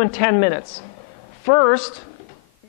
in 10 minutes. First,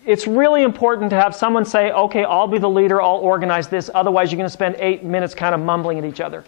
it's really important to have someone say, okay, I'll be the leader, I'll organize this, otherwise you're going to spend 8 minutes kind of mumbling at each other.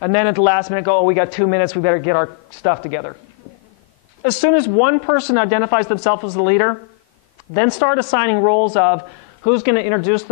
And then at the last minute go, oh, we got 2 minutes, we better get our stuff together. As soon as one person identifies themselves as the leader, then start assigning roles of who's going to introduce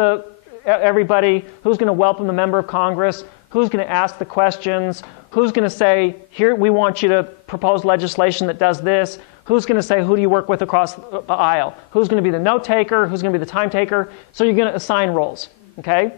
everybody, who's going to welcome the member of Congress, who's going to ask the questions, who's going to say, here, we want you to propose legislation that does this, who's going to say, who do you work with across the aisle, who's going to be the note taker, who's going to be the time taker. So you're going to assign roles. Okay?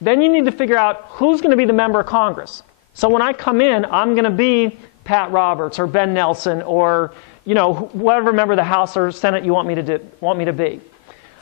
Then you need to figure out who's going to be the member of Congress. So when I come in, I'm going to be Pat Roberts or Ben Nelson or whatever member of the House or Senate you want me to be.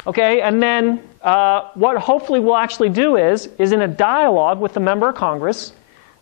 Okay? And then what hopefully we'll actually do is in a dialogue with the member of Congress,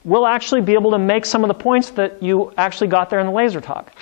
we'll actually be able to make some of the points that you actually got there in the laser talk.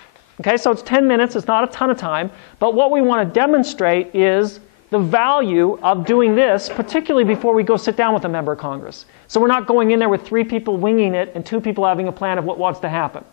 Okay, so it's 10 minutes, it's not a ton of time, but what we want to demonstrate is the value of doing this, particularly before we go sit down with a member of Congress. So we're not going in there with 3 people winging it and 2 people having a plan of what wants to happen.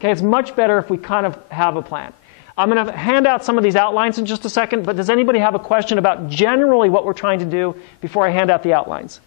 Okay, it's much better if we kind of have a plan. I'm going to hand out some of these outlines in just a second, but does anybody have a question about generally what we're trying to do before I hand out the outlines?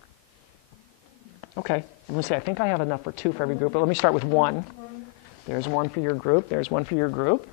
Okay, let me see, I think I have enough for 2 for every group, but let me start with 1. There's 1 for your group. There's 1 for your group.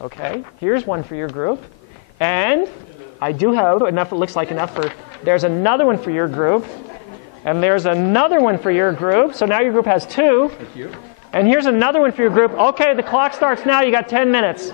Okay, here's 1 for your group. And I do have enough, it looks like enough for, there's another 1 for your group. And there's another 1 for your group. So now your group has 2. Thank you. And here's another 1 for your group. Okay, the clock starts now. You got 10 minutes.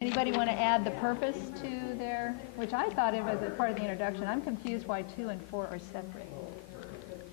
Anybody want to add the purpose to their, which I thought it was a part of the introduction. I'm confused why 2 and 4 are separate.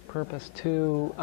Purpose to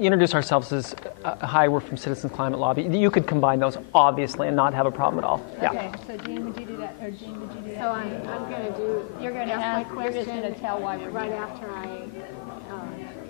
introduce ourselves as hi, we're from Citizens Climate Lobby. You could combine those, obviously, and not have a problem at all. Yeah. Okay, so Jean, would you do that? Or Jean, would you do that? So I'm going to do. You're going to ask ask. my You're just question going to tell why we're right here. after I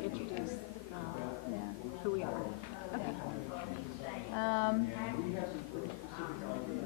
introduce who we are. Okay.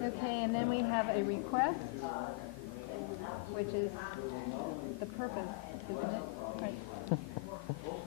Okay, and then we have a request, which is the purpose, isn't it? Right.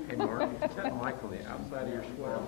Hey, Mark, is that mic on the outside of your sweater?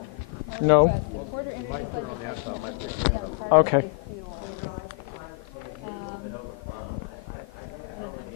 No. The Porter introduced Mic on the outside, I might pick it up. legislation. Okay.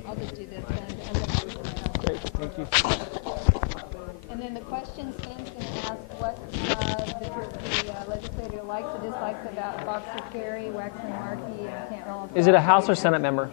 I'll just do this then. Great, thank you. And then the question, Stan's going to ask what the legislator likes or dislikes about Boxer Kerry, Waxman Markey, and Canton. Is it a House or Senate member?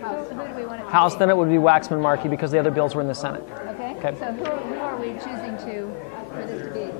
House. So who do we want it to House, be? then it would be Waxman Markey because the other bills were in the Senate. Okay. Okay. So who are we choosing for this to be?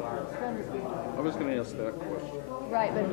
I was going to ask that question. Right, but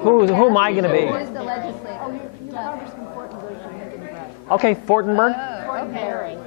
Who am I going to be? Who's the legislator? Congressman Fortenberg from Higginbotham. Okay, Fortenberg.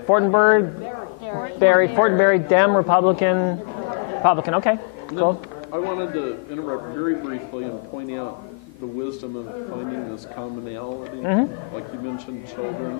Fortenberg. Barry. Fortenberry, Dem, Republican. Republican, okay. Cool. I wanted to interrupt very briefly and point out the wisdom of finding this commonality. Like you mentioned children.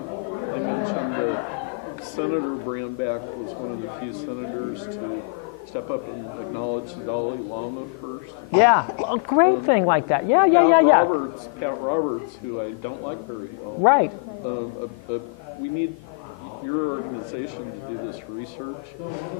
I mentioned that Senator Brandback was one of the few senators to step up and acknowledge the Dalai Lama first. Yeah, a great thing like that. Yeah. Pat Roberts, who I don't like very well. Right. We need your organization to do this research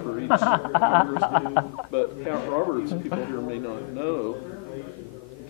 for each congressman. But Pat Roberts, people here may not know,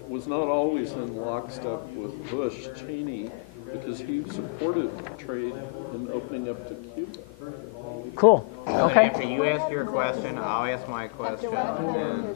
was not always in lockstep with Bush Cheney because he supported trade and opening up to Cuba. Cool. Okay. After you ask your question, I'll ask my question.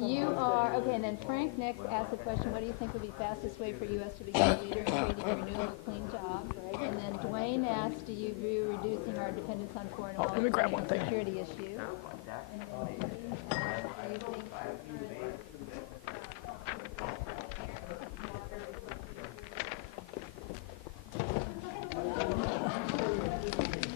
You are, okay, and then Frank next asked the question, what do you think would be fastest way for U.S. to become a leader in creating a renewable clean jobs, right? And then Dwayne asked, do you view reducing our dependence on foreign oil let me grab one as a thing. security issue? And then do you think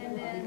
And then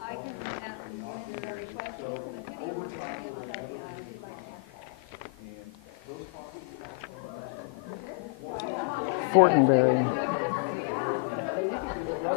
I can ask secondary questions. And who do you want to Fortenberry.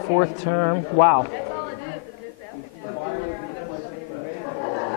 4th term. Wow. That's all it is just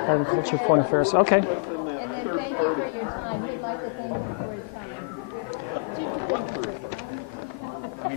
Agriculture, Foreign Affairs. Okay. And then thank you for your time. We'd like to thank you for your time.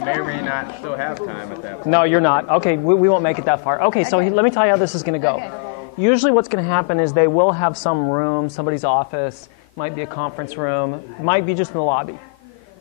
may or may not still have time at that point. No, you're not. Okay, we won't make it that far. Okay, so let me tell you how this is going to go. Okay. Usually what's going to happen is they will have some room, somebody's office, might be a conference room, might be just in the lobby.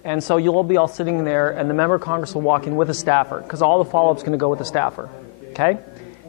And so you'll be all sitting there, and the member of Congress will walk in with a staffer, because all the follow-up's going to go with the staffer, okay?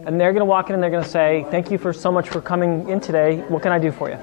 And they're going to walk in and they're going to say, thank you so much for coming in today. What can I do for you?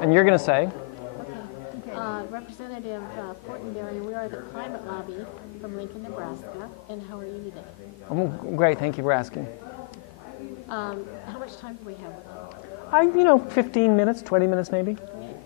And you're going to say, Representative Fortenberry, we are the climate lobby from Lincoln, Nebraska, and how are you today? I'm great, thank you for asking. How much time do we have? 15 minutes, 20 minutes maybe.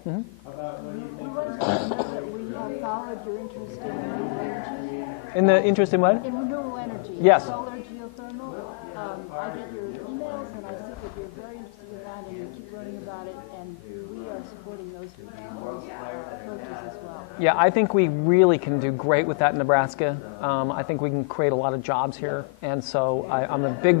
We want to know that we have followed your interest in renewable energy. In the interest in what? In renewable energy. Yes. Solar, geothermal. I get your emails and I see that you're very interested in that and you keep learning about it, and we are supporting those approaches as well. Yeah, I think we really can do great with that in Nebraska. I think we can create a lot of jobs here, and so I'm a big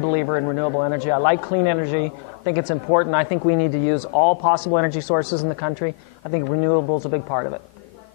believer in renewable energy. I like clean energy. I think it's important. I think we need to use all possible energy sources in the country. I think renewable is a big part of it.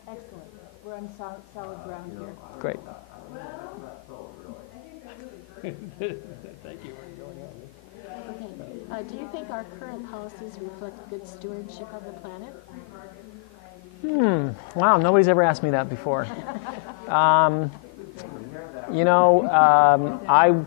Excellent. We're on solid ground here. Great. Okay. Do you think our current policies reflect good stewardship of the planet? Wow, nobody's ever asked me that before. I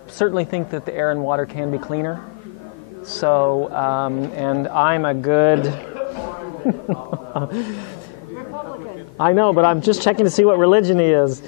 certainly think that the air and water can be cleaner. So, and I'm a good... Republican. I know, but I'm just checking to see what religion he is.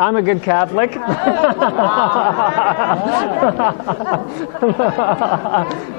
I'm a good Catholic.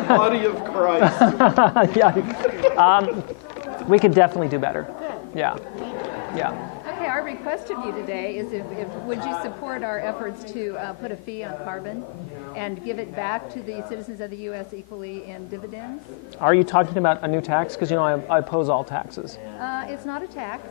Body of Christ. Yeah. We could definitely do better. Yeah. Yeah. Okay, our request of you today is if would you support our efforts to put a fee on carbon and give it back to the citizens of the U.S. equally in dividends? Are you talking about a new tax? Because, I oppose all taxes. It's not a tax.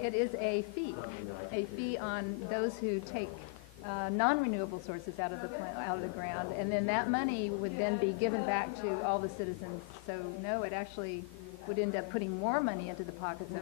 It is a fee on those who take non-renewable sources out of the ground, and then that money would then be given back to all the citizens. So no, it actually would end up putting more money into the pockets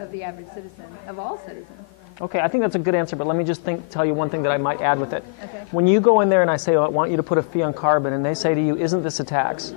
of the average citizen, of all citizens. Okay, I think that's a good answer, but let me just tell you one thing that I might add with it. Okay. When you go in there and I say, I want you to put a fee on carbon, and they say to you, isn't this a tax?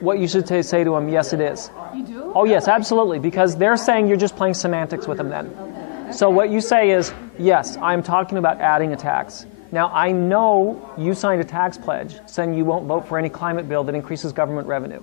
What you should say to them, yes, it is. You do? Oh, yes, absolutely, because they're saying you're just playing semantics with them then. Okay. So what you say is, yes, I'm talking about adding a tax. Now, I know you signed a tax pledge saying you won't vote for any climate bill that increases government revenue.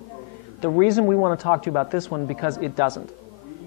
The reason we want to talk to you about this one because it doesn't.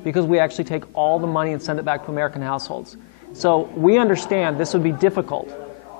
Because we actually take all the money and send it back to American households. So we understand this would be difficult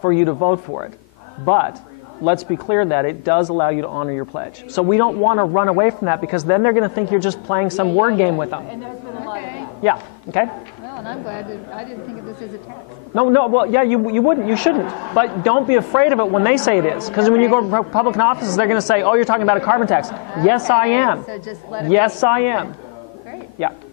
for you to vote for it. But let's be clear that it does allow you to honor your pledge. So we don't want to run away from that because then they're going to think you're just playing some word game with them. And there's been a lot of that. Yeah, okay? Well, and I'm glad that I didn't think of this as a tax. No, well, yeah, you wouldn't, you shouldn't. But don't be afraid of it when they say it is. Because when you go to Republican offices, they're going to say, oh, you're talking about a carbon tax. Yes, I am. So just let it Yes, I am. Great. Yeah.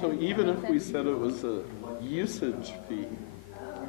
So even if we said it was a usage fee,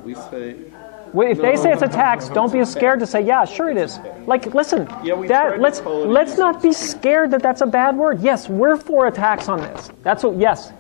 we say, Well, if they say it's a tax, don't be scared to say, yeah, sure it is. Like, listen, Yeah, we tried to let's call it let's not be scared that that's a bad word. Yes, we're for a tax on this. That's what. Yes.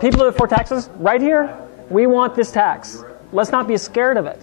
People who are for taxes, right here, we want this tax. Let's not be scared of it.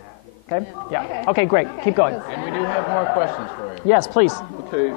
Okay? Yeah. Okay, great. Keep going. And we do have more questions for you. Yes, please. okay,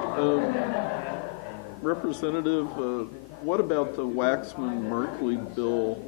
Representative, what about the Waxman-Markey bill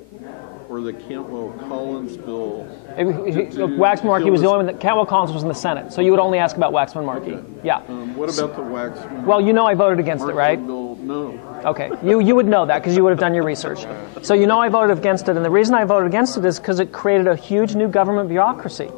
or the Cantwell-Collins bill? Waxman-Markey was the only one that Cantwell-Collins was in the Senate, so you would only ask about Waxman-Markey. Yeah. What about the Waxman? Well, I voted against it, right? Bill? No. Okay, you would know that because you would have done your research. So I voted against it, and the reason I voted against it is because it created a huge new government bureaucracy.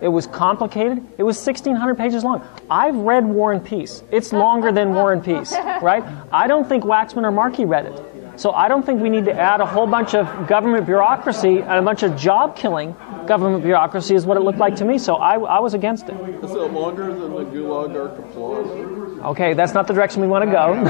It was complicated. It was 1,600 pages long. I've read War and Peace. It's longer than War and Peace, right? I don't think Waxman or Markey read it. So I don't think we need to add a whole bunch of government bureaucracy and a bunch of job-killing government bureaucracy is what it looked like to me. So I was against it. Is it longer than the Gulag Archipelago? Okay, that's not the direction we want to go. 2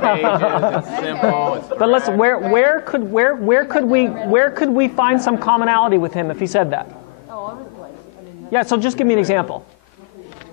pages, it's simple, it's But let's where could we find some commonality with him if he said that? all over the place. I mean, Yeah, so just give me an example.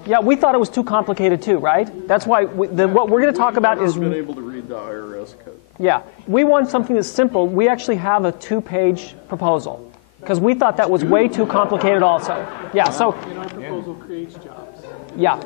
Yeah, we thought it was too complicated too, right? That's why what we're going to talk about is I've been able to read the IRS code. Yeah, we want something that's simple. We actually have a 2-page proposal because we thought that was way too complicated also. Yeah, so And our proposal creates jobs. yeah.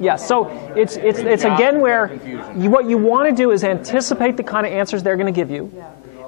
Yeah, so it's again where what you want to do is anticipate the kind of answers they're going to give you,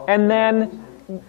and then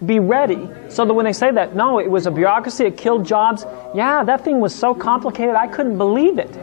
be ready so that when they say that, no, it was a bureaucracy, it killed jobs. Yeah, that thing was so complicated, I couldn't believe it.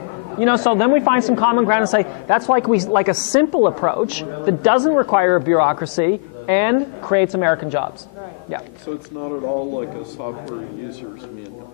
So then we find some common ground and say that's like a simple approach that doesn't require a bureaucracy and creates American jobs. Yeah. So it's not at all like a software user's manual.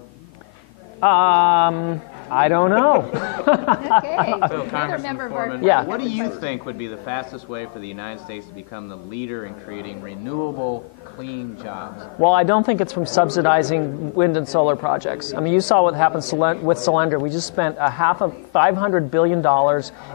I don't know. Okay, So, another Congressman member of our. Foreman, Yeah. what do you think would be the fastest way for the United States to become the leader in creating renewable, clean jobs? Well, I don't think it's from subsidizing wind and solar projects. I mean, you saw what happened with Solyndra. We just spent $500 billion.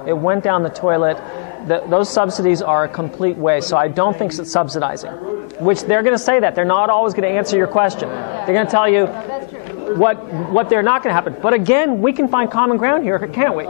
It went down the toilet. Those subsidies are a complete waste, so I don't think it's subsidizing. Which they're going to say that. They're not always going to answer your question. They're going to tell you That's true. what they're not going to happen. But again, we can find common ground here, can't we?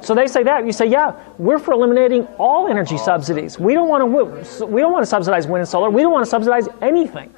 So they say that. You say, yeah, we're for eliminating all energy subsidies. We don't want to subsidize wind and solar. We don't want to subsidize anything.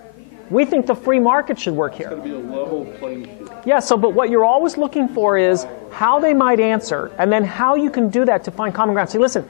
We think the free market should work here. It's got to be a level playing field. Yeah, so but what you're always looking for is how they might answer and then how you can do that to find common ground. See, listen,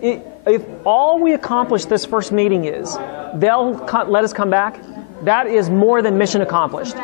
if all we accomplish this first meeting is they'll let us come back, that is more than mission accomplished.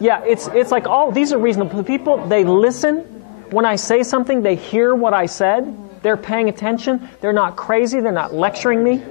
Yeah, it's like, oh, these are reasonable people. They listen. When I say something, they hear what I said. They're paying attention. They're not crazy. They're not lecturing me.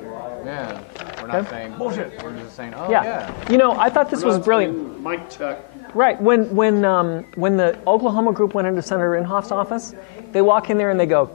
Yeah, we're not saying bullshit. We're just saying, oh Yeah. yeah. I thought this was brilliant. Mic check. Right. When the Oklahoma group went into Senator Inhofe's office, they walk in there and they go,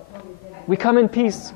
"We come in peace.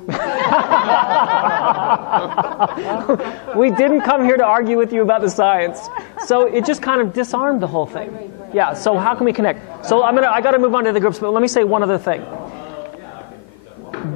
We didn't come here to argue with you about the science." So it just kind of disarmed the whole thing. Yeah. So how can we connect? So I got to move on to the groups, but let me say one other thing.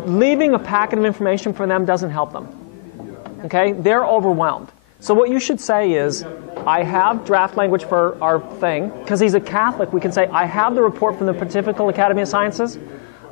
Leaving a packet of information for them doesn't help them. Okay? They're overwhelmed. So what you should say is, I have draft language for our thing, because he's a Catholic, we can say, I have the report from the Pontifical Academy of Sciences.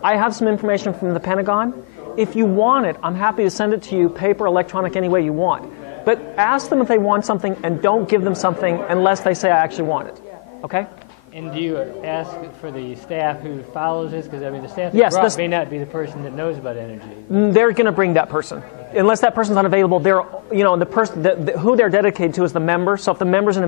I have some information from the Pentagon. If you want it, I'm happy to send it to you, paper, electronic, any way you want. But ask them if they want something and don't give them something unless they say I actually want it. Okay? And do you ask for the staff who follows this? Because, I mean, the staff that Yes, brought may not be the person that knows about energy. They're going to bring that person. Unless that person's unavailable, they're, the person who they're dedicated to is the member. So if the member's in a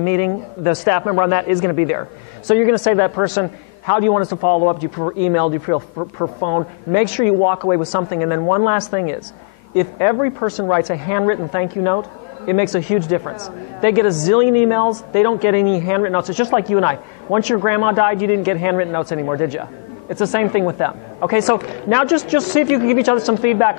meeting, the staff member on that is going to be there. So you're going to say to that person, how do you want us to follow up? Do you prefer email? Do you prefer per phone? Make sure you walk away with something. And then one last thing is, if every person writes a handwritten thank you note, it makes a huge difference. They get a zillion emails. They don't get any handwritten notes. It's just like you and I. Once your grandma died, you didn't get handwritten notes anymore, did you? It's the same thing with them. Okay, so now just see if you can give each other some feedback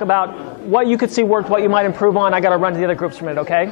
about what you could see worked, what you might improve on. I got to run to the other groups for a minute, okay?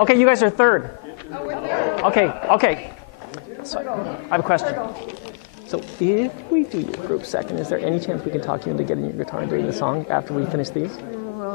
Okay, you guys are third. Okay. So I have a question. So if we do your group second, is there any chance we can talk you into getting your guitar and doing the song after we finish these?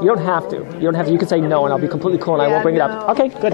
You don't have to. You don't have to. You can say no, and I'll be completely cool, and I won't bring it up. Okay, good.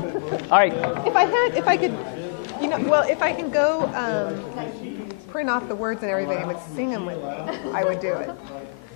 All right. If I could, if I can go print off the words and everything and would sing them with me, I would do it.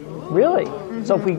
Really? Mm-hmm. So if we,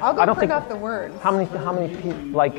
I'll go I don't print think- off the words. how many people, like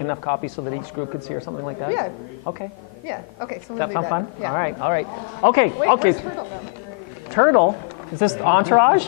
enough copies so that each group could see or something like that? Yeah. Okay. Yeah. Okay. So we'll That do sound fun? Yeah. All right. Okay. Wait, okay. where's Turtle though? Turtle? Is this Entourage?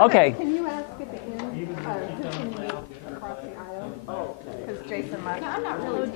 Okay. Can you ask at the end, who can you across the aisle? Because Jason left. I'm not really.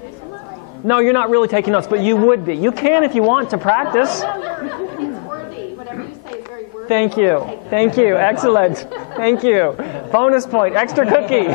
No, you're not really taking notes, but you would be. You can if you want to practice. It's worthy. Whatever you say is very worthy. Thank you. Thank you. Excellent. Thank you. Bonus point. Extra cookie.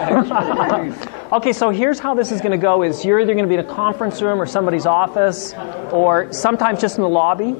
Okay, so here's how this is going to go is you're either going to be in a conference room or somebody's office or sometimes just in the lobby.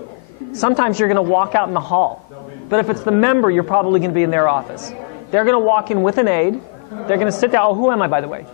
Sometimes you're going to walk out in the hall. But if it's the member, you're probably going to be in their office. They're going to walk in with an aide. They're going to sit down. Oh, who am I, by the way?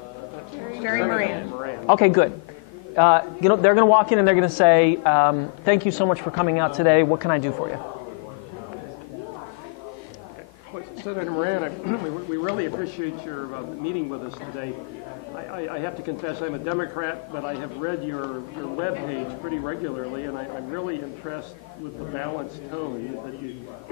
Jerry Moran. Okay, good. They're going to walk in and they're going to say, thank you so much for coming out today. What can I do for you? Senator Moran, we really appreciate your meeting with us today. I have to confess I'm a Democrat, but I have read your webpage pretty regularly, and I'm really impressed with the balanced tone that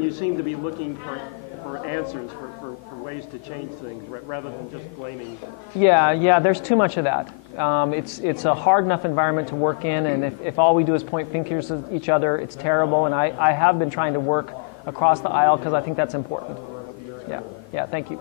you seem to be looking for answers, for ways to change things, rather than just blaming. Yeah, there's too much of that. It's a hard enough environment to work in, and if all we do is point fingers at each other, it's terrible, and I have been trying to work across the aisle because I think that's important. Yeah, thank you.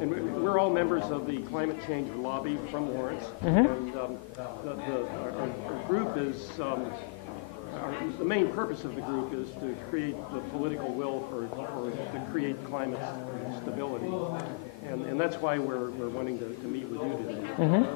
And we're all members of the Climate Change Lobby from Lawrence, and our group is, the main purpose of the group is to create the political will to create climate stability, and that's why we're wanting to meet with you today.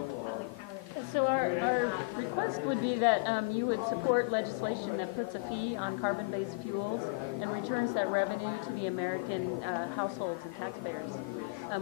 So our request would be that you would support legislation that puts a fee on carbon-based fuels and returns that revenue to the American households and taxpayers.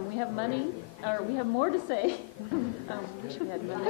We have money, or we have more to say. Wish we had money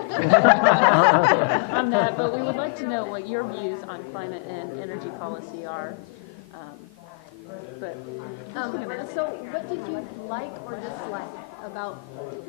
on that, but we would like to know what your views on climate and energy policy are. So what did you like or dislike about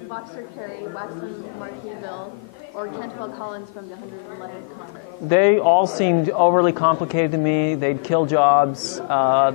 Boxer Kerry, Waxman Markeyville, or Cantwell Collins from the 111th Congress? They all seemed overly complicated to me. They'd kill jobs.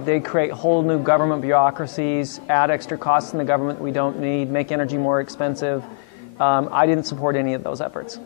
They'd create whole new government bureaucracies, add extra costs in the government we don't need, make energy more expensive. I didn't support any of those efforts.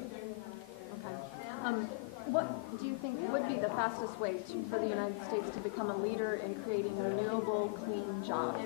Okay. What do you think would be the fastest way for the United States to become a leader in creating renewable, clean jobs?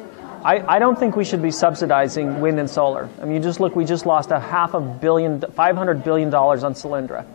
I don't think we should be subsidizing wind and solar. I mean, you just look, we just lost $500 billion on Solyndra.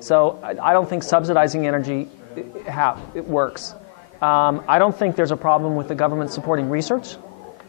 So I don't think subsidizing energy, it works. I don't think there's a problem with the government supporting research.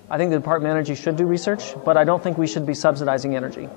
I think the Department of Energy should do research, but I don't think we should be subsidizing energy.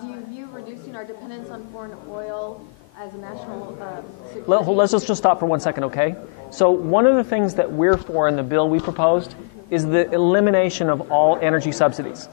Do you view reducing our dependence on foreign oil as a national security? Let's just stop for 1 second, okay? So one of the things that we're for in the bill we proposed is the elimination of all energy subsidies,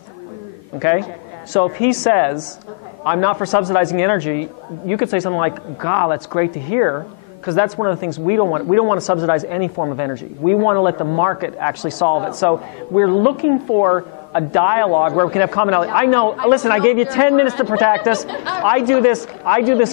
okay? So if he says, I'm not for subsidizing energy, you could say something like, God, that's great to hear, because that's one of the things we don't want. We don't want to subsidize any form of energy. We want to let the market actually solve it. So we're looking for a dialogue where we can have commonality. I know, listen, I gave you 10 minutes to protect us. I do this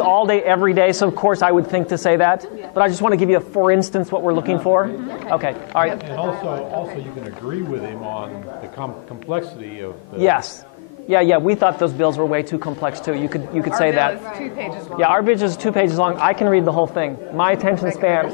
all day, every day, so of course I would think to say that. But I just want to give you, for instance, what we're looking for. Okay, all right. And also you can agree with him on the complexity of the... Yes. Yeah, we thought those bills were way too complex too. You could say that. Our bill is 2 pages long. Yeah, our bill is 2 pages long. I can read the whole thing. My attention span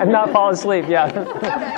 and not fall asleep, yeah.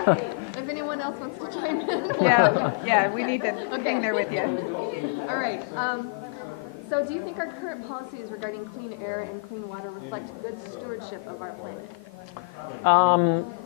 Okay. If anyone else wants to chime in. Yeah, we need to hang there with you. All right. So do you think our current policies regarding clean air and clean water reflect good stewardship of our planet?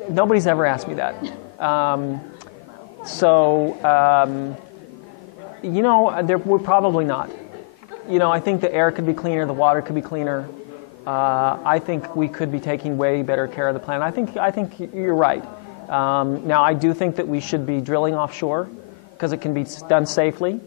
Nobody's ever asked me that. We're probably not. I think the air could be cleaner, the water could be cleaner. I think we could be taking way better care of the planet. I think you're right. Now, I do think that we should be drilling offshore because it can be done safely.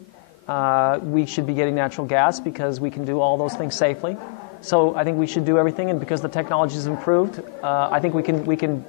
We should be getting natural gas because we can do all those things safely. So I think we should do everything, and because the technology has improved, I think we can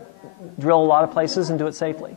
drill a lot of places and do it safely.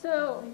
So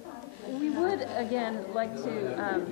we would, again, like to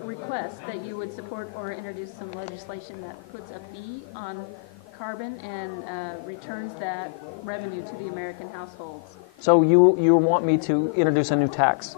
request that you would support or introduce some legislation that puts a fee on carbon and returns that revenue to the American households. So you want me to introduce a new tax?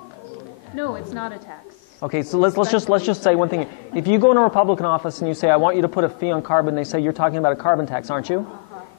No, it's not a tax. Okay, so let's just say one thing. If you go in a Republican office and you say, I want you to put a fee on carbon, they say, you're talking about a carbon tax, aren't you?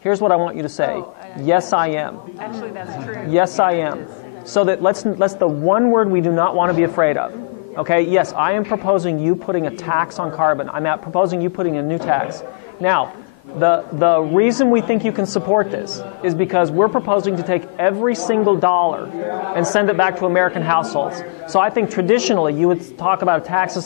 Here's what I want you to say. Yes, I am. Actually, that's true. Yes, I am. So that let's the one word we do not want to be afraid of. Okay, yes, I am proposing you putting a tax on carbon. I'm proposing you putting a new tax. Now, the reason we think you can support this is because we're proposing to take every single dollar and send it back to American households. So I think traditionally you would talk about a tax as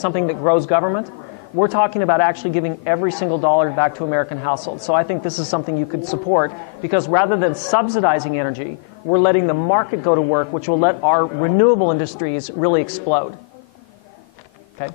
something that grows government. We're talking about actually giving every single dollar back to American households. So I think this is something you could support because rather than subsidizing energy, we're letting the market go to work, which will let our renewable industries really explode. Okay?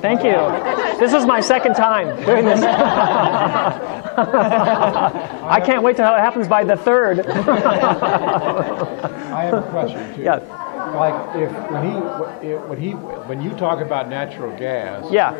Thank you. This is my second time doing this. I can't wait till it happens by the third. I have a question too. Yeah. Like when you talk about natural gas, Yeah.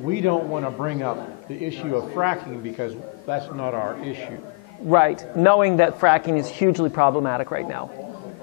We don't want to bring up the issue of fracking because that's not our issue. Right. Knowing that fracking is hugely problematic right now.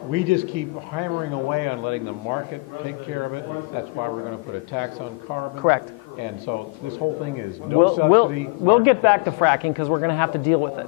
We just keep hammering away on letting the market take care of it. That's why we're going to put a tax on carbon. Correct. And so this whole thing is no subsidy. We'll get back to fracking because we're going to have to deal with it.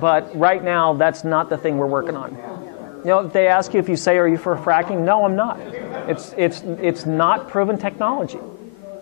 But right now, that's not the thing we're working on. You know, if they ask you if you say, "Are you for fracking?" No, I'm not. It's not proven technology.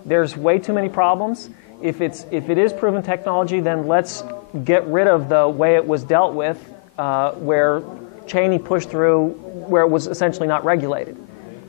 There's way too many problems. If it is proven technology, then let's get rid of the way it was dealt with, where Cheney pushed through, where it was essentially not regulated.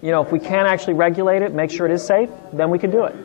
You know, if we can actually regulate it, make sure it is safe, then we can do it.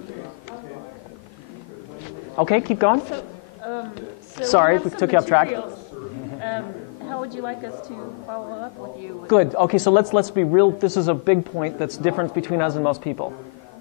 Okay, keep going. So Sorry, we have we some took you off track. materials. How would you like us to follow up with you? Good. Okay, so let's be real. This is a big point that's different between us and most people.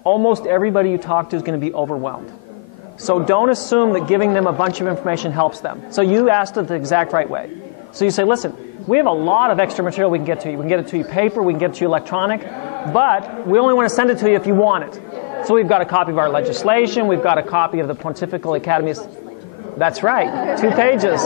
Almost everybody you talk to is going to be overwhelmed. So don't assume that giving them a bunch of information helps them. So you asked it the exact right way. So you say, listen, we have a lot of extra material we can get to you. We can get it to you paper, we can get it to you electronic, but we only want to send it to you if you want it. So we've got a copy of our legislation, we've got a copy of the Pontifical Academy. That's right, 2 pages.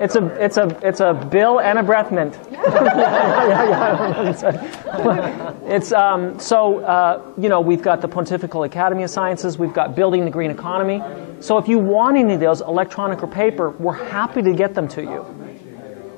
It's a bill and a breath mint. You know, we've got the Pontifical Academy of Sciences, we've got Building the Green Economy. So if you want any of those, electronic or paper, we're happy to get them to you.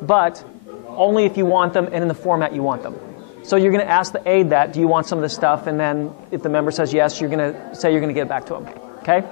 But only if you want them and in the format you want them. So you're going to ask the aide that, do you want some of this stuff? And then if the member says yes, you're going to say you're going to get it back to them. Okay?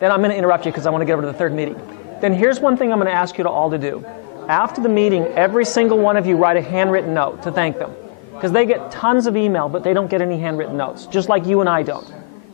Then I'm going to interrupt you because I want to get over to the third meeting. Then here's one thing I'm going to ask you to all to do. After the meeting, every single one of you write a handwritten note to thank them. Because they get tons of email, but they don't get any handwritten notes, just like you and I don't.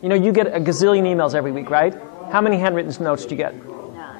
You know, you get a gazillion emails every week, right? How many handwritten notes do you get? None.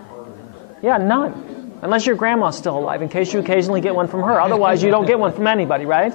Yeah, none. Unless your grandma's still alive, in case you occasionally get one from her. Otherwise, you don't get one from anybody, right?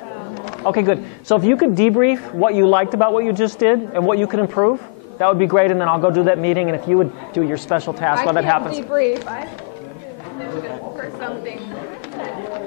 Okay, good. So if you could debrief what you liked about what you just did and what you could improve, that would be great, and then I'll go do that meeting, and if you would do your special task while that happens. Debrief. I for something.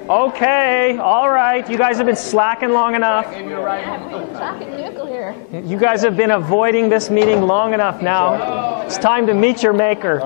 Okay, all right. You guys have been slacking long enough. Talking nuclear. You guys have been avoiding this meeting long enough now. It's time to meet your maker.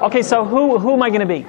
Okay, so who am I going to be?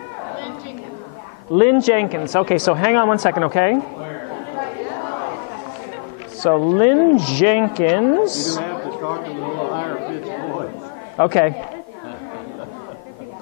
Lynn Jenkins. Okay, so hang on one second, okay? So Lynn Jenkins. You're going to have to talk in a little higher pitched voice. Okay.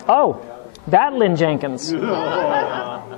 Oh, that Lynn Jenkins.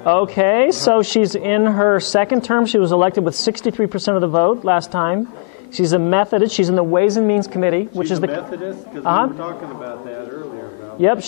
Okay, so she's in her second term. She was elected with 63% of the vote last time. She's a Methodist. She's in the Ways and Means Committee, which is the Methodist, because we were talking about that earlier. Yep,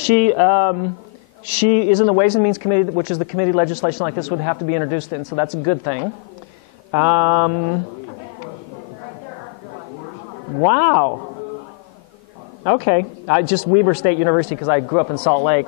she is in the Ways and Means Committee, which is the committee legislation like this would have to be introduced in, so that's a good thing. Wow. Okay. I just Weber State University because I grew up in Salt Lake.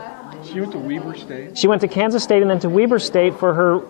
She went to Weber State? She went to Kansas State and then to Weber State for her,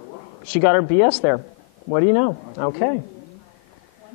she got her BS there. What do you know? Okay.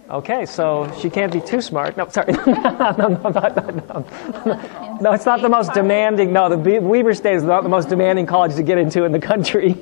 Okay, so she can't be too smart. No, sorry. No, it's not the most demanding. No, the Weber State is not the most demanding college to get into in the country.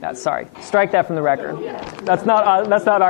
That's sorry. Strike that from the record. That's not our. That's not.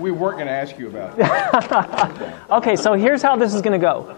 We weren't going to ask you about that. Okay, so here's how this is going to go.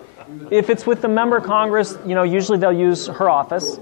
If it's with the member of Congress, you know, usually they'll use her office.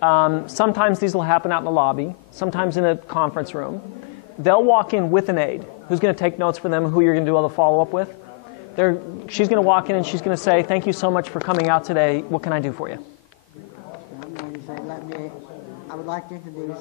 Sometimes these will happen out in the lobby, sometimes in a conference room. They'll walk in with an aide who's going to take notes for them, who you're going to do all the follow-up with. She's going to walk in and she's going to say, thank you so much for coming out today. What can I do for you? I'm going to say, I would like to introduce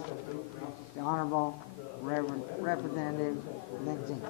the Honorable Representative Lynn Jenkins.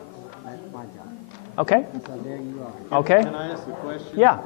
That's my job. Okay. And so there you are. Okay. Can I ask a question? Yeah.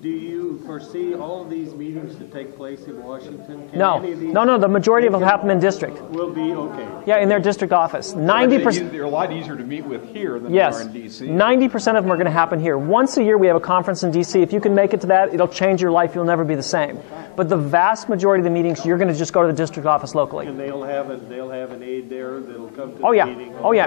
Do you foresee all of these meetings to take place in Washington? Can No, any of these no, the majority of them happen in district. will be okay? Yeah, in their district office. 90%. They're a lot easier to meet with here than Yes, they are in D.C. 90% of them are going to happen here. Once a year we have a conference in D.C. If you can make it to that, it'll change your life. You'll never be the same. But the vast majority of the meetings, you're going to just go to the district office locally. And they'll have an aide there that'll come to Oh the yeah, meeting. oh yeah,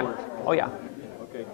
report. oh yeah. Okay.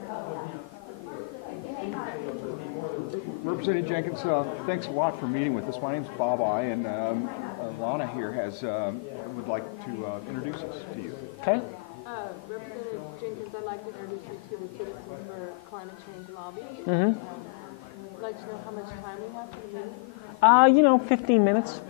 Representative Jenkins, thanks a lot for meeting with us. My name's Bob I, and Lana here would like to introduce us to you. Okay. Representative Jenkins, I'd like to introduce you to the Citizens for Climate Change Lobby. I'd like to know how much time we have for the meeting. 15 minutes.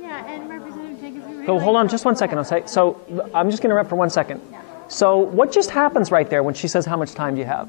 Yeah, and Representative Jenkins, we really So hold on just one second. So I'm just going to interrupt for 1 second. So what just happens right there when she says how much time do you have?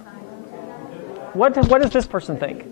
What does this person think?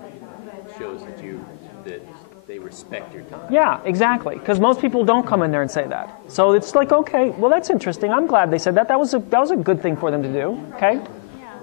Shows that they respect your time. Yeah, exactly. Because most people don't come in there and say that. So it's like, okay, well that's interesting. I'm glad they said that. That was a good thing for them to do. Okay. Yeah,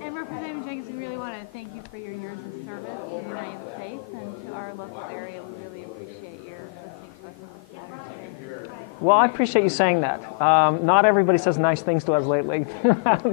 and Representative Jenkins, we really want to thank you for your years of service to the United States and to our local area. We really appreciate your listening to us on this matter today. Well, I appreciate you saying that. Not everybody says nice things to us lately.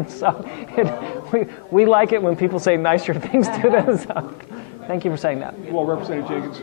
So we like it when people say nicer things to them. So thank you for saying that. Well, Representative Jenkins,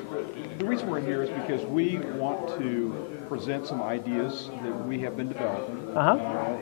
the reason we're here is because we want to present some ideas that we have been developing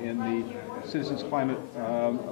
in the Citizens Climate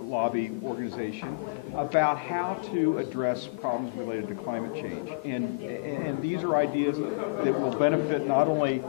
Lobby organization about how to address problems related to climate change. And these are ideas that will benefit not only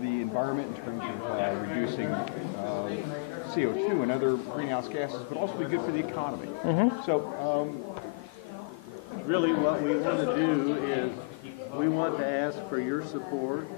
the environment in terms of reducing CO2 and other greenhouse gases, but also be good for the economy. So Really what we want to do is we want to ask for your support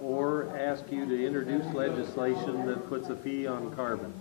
or ask you to introduce legislation that puts a fee on carbon.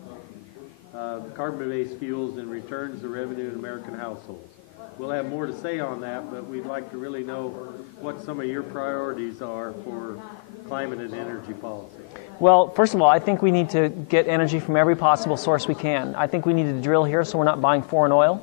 Carbon-based fuels and returns the revenue in American households. We'll have more to say on that, but we'd like to really know what some of your priorities are for climate and energy policy. Well, first of all, I think we need to get energy from every possible source we can. I think we need to drill here so we're not buying foreign oil.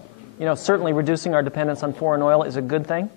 Certainly reducing our dependence on foreign oil is a good thing.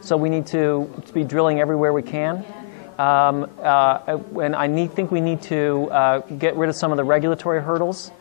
So we need to be drilling everywhere we can. And I think we need to get rid of some of the regulatory hurdles,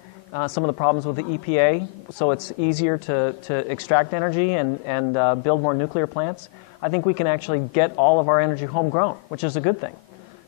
some of the problems with the EPA, so it's easier to extract energy and build more nuclear plants. I think we can actually get all of our energy homegrown, which is a good thing.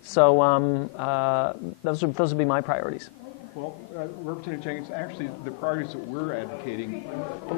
So those would be my priorities. Well, Representative Jenkins, actually the priorities that we're advocating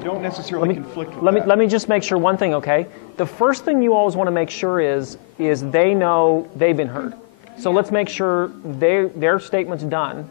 don't necessarily conflict with that. Let me just make sure one thing, okay? The first thing you always want to make sure is they know they've been heard. So let's make sure their statement's done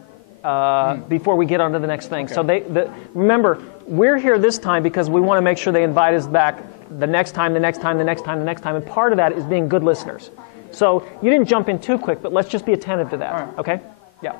before we get on to the next thing. Okay. So remember, we're here this time because we want to make sure they invite us back the next time, the next time, the next time, the next time. And part of that is being good listeners. So you didn't jump in too quick, but let's just be attentive to that, all right. Okay? Yeah.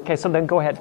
Okay, so then go ahead.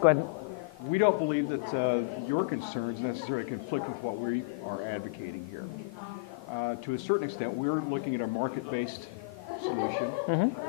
We don't believe that your concerns necessarily conflict with what we are advocating here. To a certain extent, we're looking at a market-based solution,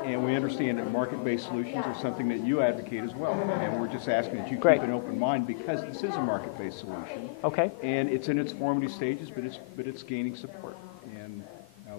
and we understand that market-based solutions are something that you advocate as well. And we're just asking that you keep an open mind because this is a market-based solution. Okay. And it's in its formative stages, but it's gaining support. And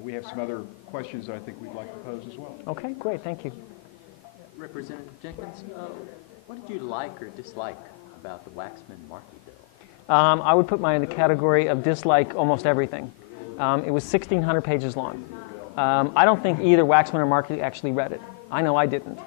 we have some other questions that I think we'd like to pose as well. Okay, great. Thank you. Representative Jenkins, what did you like or dislike about the Waxman-Markey bill? I would put mine in the category of dislike almost everything. It was 1,600 pages long. I don't think either Waxman or Markey actually read it. I know I didn't.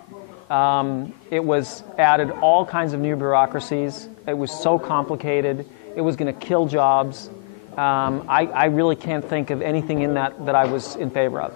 It was added all kinds of new bureaucracies. It was so complicated. It was going to kill jobs. I really can't think of anything in that I was in favor of.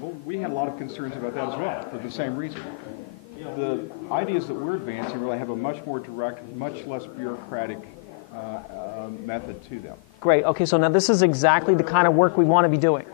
Well, we had a lot of concerns about that as well, for the same reason. The ideas that we're advancing really have a much more direct, much less bureaucratic method to them. Great. Okay, so now this is exactly the kind of work we want to be doing.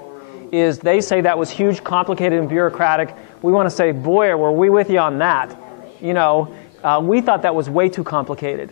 Is they say that was huge, complicated, and bureaucratic. We want to say, boy, were we with you on that. We thought that was way too complicated.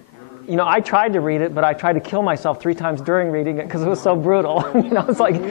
I tried to read it, but I tried to kill myself 3 times during reading it because it was so brutal. It's like,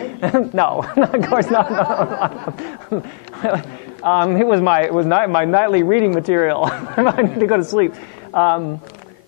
no, of course not. No. It was my nightly reading material. I need to go to sleep.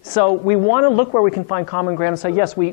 So we want to look where we can find common ground and say, yes, we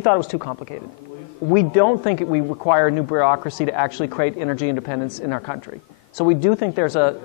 thought it was too complicated. We don't think we require a new bureaucracy to actually create energy independence in our country. So we do think there's a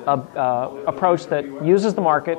approach that uses the market,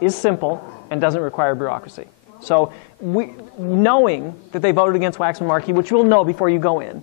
is simple, and doesn't require bureaucracy. So knowing that they voted against Waxman-Markey, which you'll know before you go in,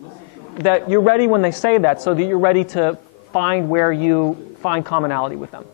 that you're ready when they say that, so that you're ready to find where you find commonality with them.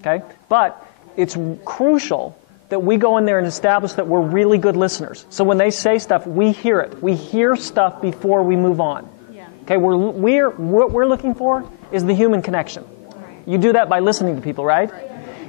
Okay? But it's crucial that we go in there and establish that we're really good listeners. So when they say stuff, we hear it. We hear stuff before we move on. Yeah. Okay? What we're looking for is the human connection. You do that by listening to people, right?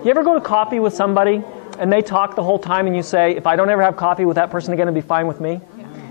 You ever go to coffee with somebody and they talk the whole time and you say, if I don't ever have coffee with that person again, it'll be fine with me?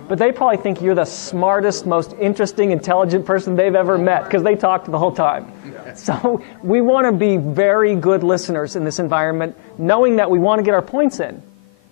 But they probably think you're the smartest, most interesting, intelligent person they've ever met because they talked the whole time. So we want to be very good listeners in this environment, knowing that we want to get our points in,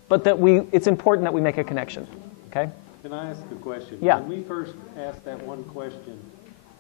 but that it's important that we make a connection. Okay? Can I ask a question? Yeah. When we first asked that one question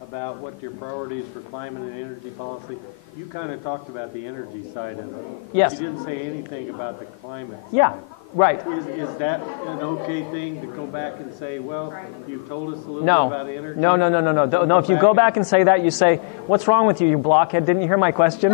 about what your priorities for climate and energy policy, you kind of talked about the energy side of it. Yes. You didn't say anything about the climate side. Yeah, right. Is that an okay thing to go back and say, well, you've told us a little bit No. about energy? No. No, if you go back and say that, you say, what's wrong with you, you blockhead? Didn't you hear my question?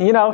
You know,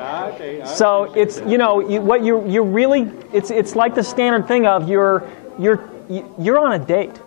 so it's, you know, what you're really, it's like the standard thing of you're on a date.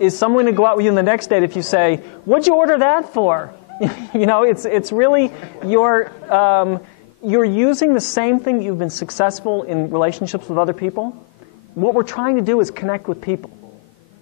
Is someone going to go out with you on the next date if you say, what'd you order that for? You know, it's really, you're using the same thing you've been successful in relationships with other people. What we're trying to do is connect with people.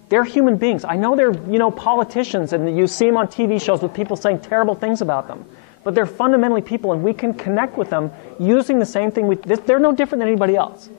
They're human beings. I know they're, you know, politicians, and you see them on TV shows with people saying terrible things about them. But they're fundamentally people, and we can connect with them using the same thing. They're no different than anybody else.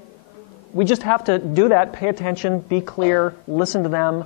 We just have to do that, pay attention, be clear, listen to them,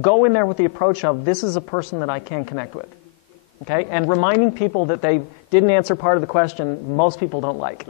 go in there with the approach of, this is a person that I can connect with. Okay? And reminding people that they didn't answer part of the question, most people don't like.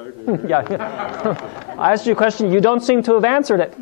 Yeah. I asked you a question, you don't seem to have answered it.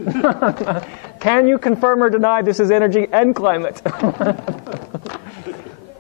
Can you confirm or deny this is energy and climate?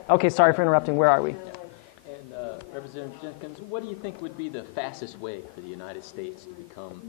Okay, sorry for interrupting. Where are we? And Representative Jenkins, what do you think would be the fastest way for the United States to become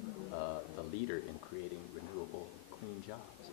the leader in creating renewable, clean jobs?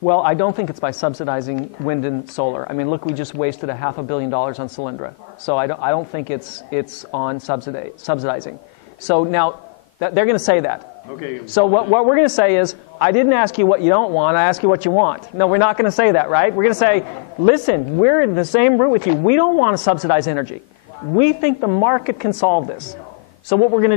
Well, I don't think it's by subsidizing wind and solar. I mean, look, we just wasted $500 million on Solyndra. So I don't think it's on subsidizing. So now, they're going to say that. Okay. So what we're going to say is, I didn't ask you what you don't want, I asked you what you want. No, we're not going to say that, right? We're going to say, listen, we're in the same route with you. We don't want to subsidize energy. We think the market can solve this. So what we're going to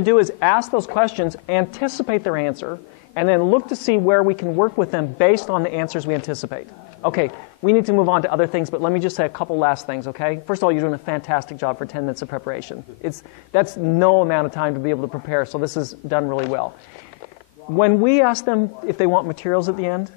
do is ask those questions, anticipate their answer, and then look to see where we can work with them based on the answers we anticipate. Okay, we need to move on to other things, but let me just say a couple last things, okay? First of all, you're doing a fantastic job for 10 minutes of preparation. That's no amount of time to be able to prepare, so this is done really well. When we ask them if they want materials at the end,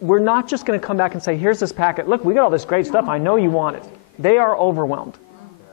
we're not just going to come back and say, here's this packet. Look, we got all this great stuff. I know you want it. They are overwhelmed.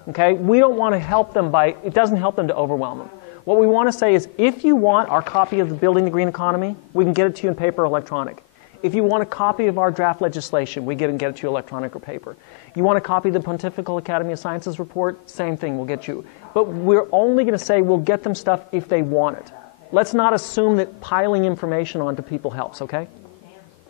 Okay? We don't want to help them it doesn't help them to overwhelm them. What we want to say is, if you want our copy of Building the Green Economy, we can get it to you in paper or electronic. If you want a copy of our draft legislation, we can get it to you electronic or paper. You want a copy of the Pontifical Academy of Sciences report, same thing, we'll get you. But we're only going to say we'll get them stuff if they want it. Let's not assume that piling information onto people helps, okay?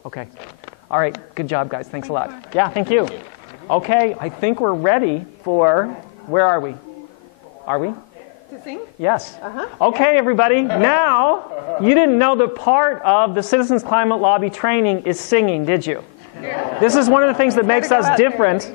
Okay. All right, good job, guys. Thanks a lot. Yeah, thank you. Okay, I think we're ready for, where are we? Are we? To sing? Yes. Okay, everybody. Now, you didn't know that part of the Citizens Climate Lobby training is singing, did you? Yeah. This is one of the things that makes us different.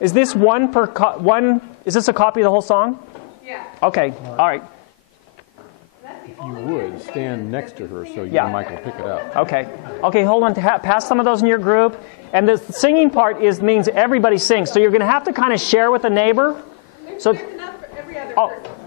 Is this is this a copy of the whole song? Yeah. Okay, all right. If you would, stand next to her so you and Michael pick it up. Okay. Okay, hold on. Pass some of those in your group. And the singing part means everybody sings. So you're going to have to kind of share with a neighbor. So,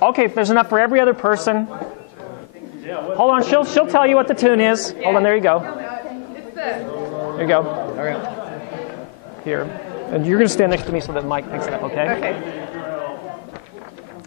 okay, if there's enough for every other person. Hold on, she'll tell you what the tune is. Hold on, there you go. There you go. All right. Here. And you're going to stand next to me so that Mike picks it up, okay? Okay.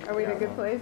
Are we in a good place?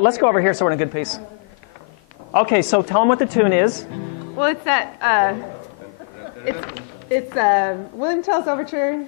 Let's go over here so we're in a good place. Okay, so tell them what the tune is. Well, it's that, It's William Tell's Overture.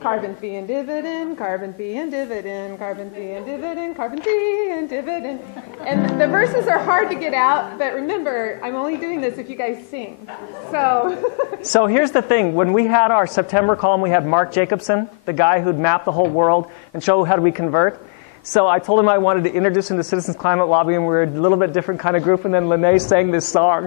Carbon fee and dividend, carbon fee and dividend, carbon fee and dividend, carbon fee and dividend. And the verses are hard to get out, but remember, I'm only doing this if you guys sing. So here's the thing. When we had our September column, we had Mark Jacobson, the guy who'd mapped the whole world and show how do we convert. So I told him I wanted to introduce him to Citizens Climate Lobby, and we were a little bit different kind of group, and then Lene sang this song.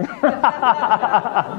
And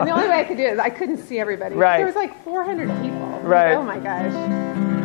the only way I could do it is I couldn't see everybody. Right. There was like 400 people. Right. Oh my gosh.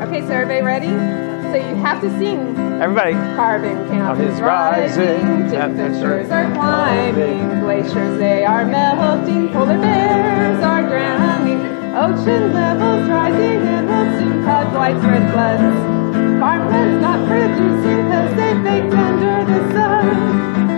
Okay, so everybody ready? So you have to sing. Everybody. Carbon count is rising, temperatures are climbing, glaciers they are melting, polar bears are drowning, ocean levels rising, and we'll soon cause widespread floods. Farmlands not producing because they baked under the sun.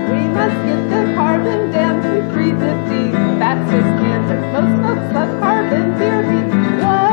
We must get the carbon down to 350 fastest Kansas. Most folks love carbon dearly. What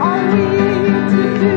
are we to do?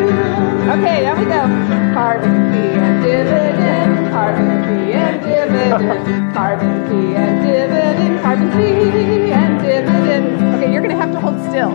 Okay, there we go. Carbon fee and dividend, carbon fee and dividend, carbon fee and dividend, carbon fee and dividend. Okay, you're going to have to hold still.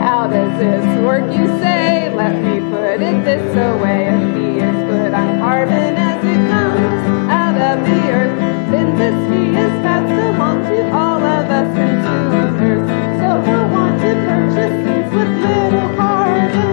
How does this work, you say? Let me put it this way. A fee is put on carbon as it comes out of the earth. Then this fee is passed along to all of us and to others. So we'll want to purchase things with little carbon.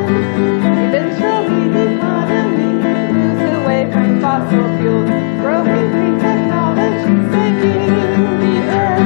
Eventually the economy moves away from fossil fuels, growing green technology, saving the earth.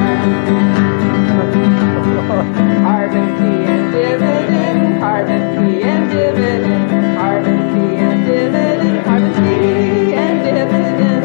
Carbon fee and dividend, carbon fee and dividend, carbon fee and dividend, carbon fee and dividend.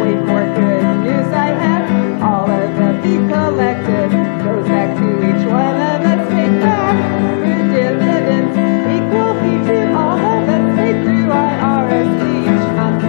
Wait for good news I have, all of the fee collected goes back to each one of us, take back through dividends, equal fee to all of us, paid through IRS each month.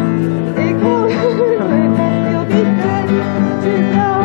Equal, you'll be good to know,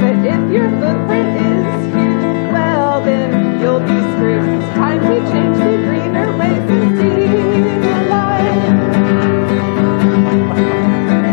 but if your footprint is huge, well then you'll be screwed. It's time to change to greener ways and see the light.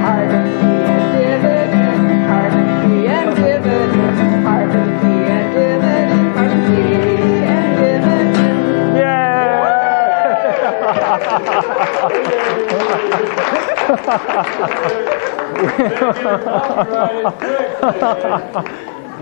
Carbon fee and dividend, carbon fee and dividend, carbon fee and dividend, carbon fee and dividend.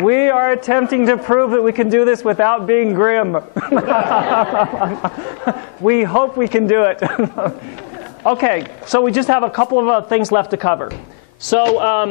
We are attempting to prove that we can do this without being grim. We hope we can do it. Okay, so we just have a couple of things left to cover. So,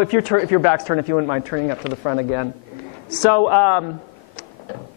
if your back's turned, if you wouldn't mind turning up to the front again. So,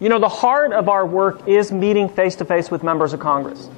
the heart of our work is meeting face-to-face with members of Congress.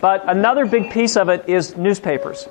But another big piece of it is newspapers.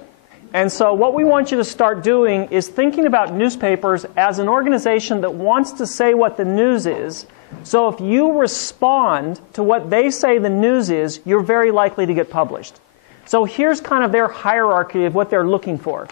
And so what we want you to start doing is thinking about newspapers as an organization that wants to say what the news is. So if you respond to what they say the news is, you're very likely to get published. So here's kind of their hierarchy of what they're looking for.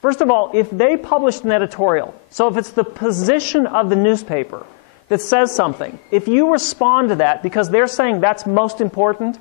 First of all, if they published an editorial, so if it's the position of the newspaper that says something, if you respond to that because they're saying that's most important,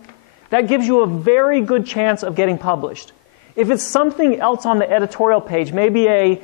that gives you a very good chance of getting published. If it's something else on the editorial page, maybe a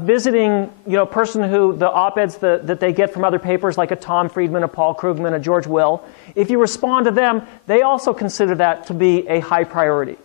visiting person who the op-eds that they get from other papers like a Tom Friedman, a Paul Krugman, a George Will, if you respond to them, they also consider that to be a high priority.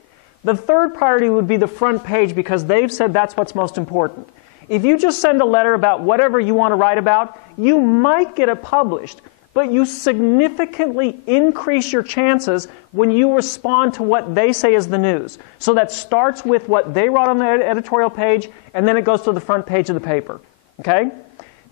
The third priority would be the front page because they've said that's what's most important. If you just send a letter about whatever you want to write about, you might get it published, but you significantly increase your chances when you respond to what they say is the news. So that starts with what they wrote on the editorial page, and then it goes to the front page of the paper. Okay?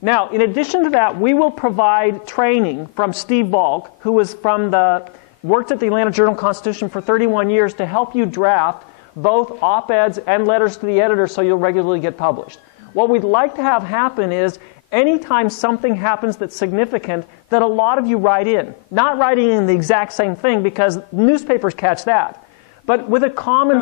Now, in addition to that, we will provide training from Steve Valk, who worked at the Atlanta Journal-Constitution for 31 years to help you draft both op-eds and letters to the editor so you'll regularly get published. What we'd like to have happen is anytime something happens that's significant, that a lot of you write in. Not writing in the exact same thing because newspapers catch that, but with a common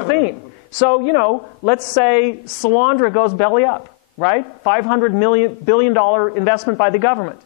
theme. So, let's say Solandra goes belly up, right? $500 billion investment by the government.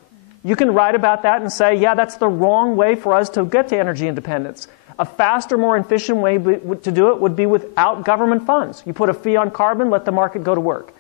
You can write about that and say, yeah, that's the wrong way for us to get to energy independence. A faster, more efficient way to do it would be without government funds. You put a fee on carbon, let the market go to work.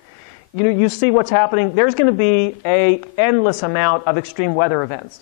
You see what's happening. There's going to be an endless amount of extreme weather events.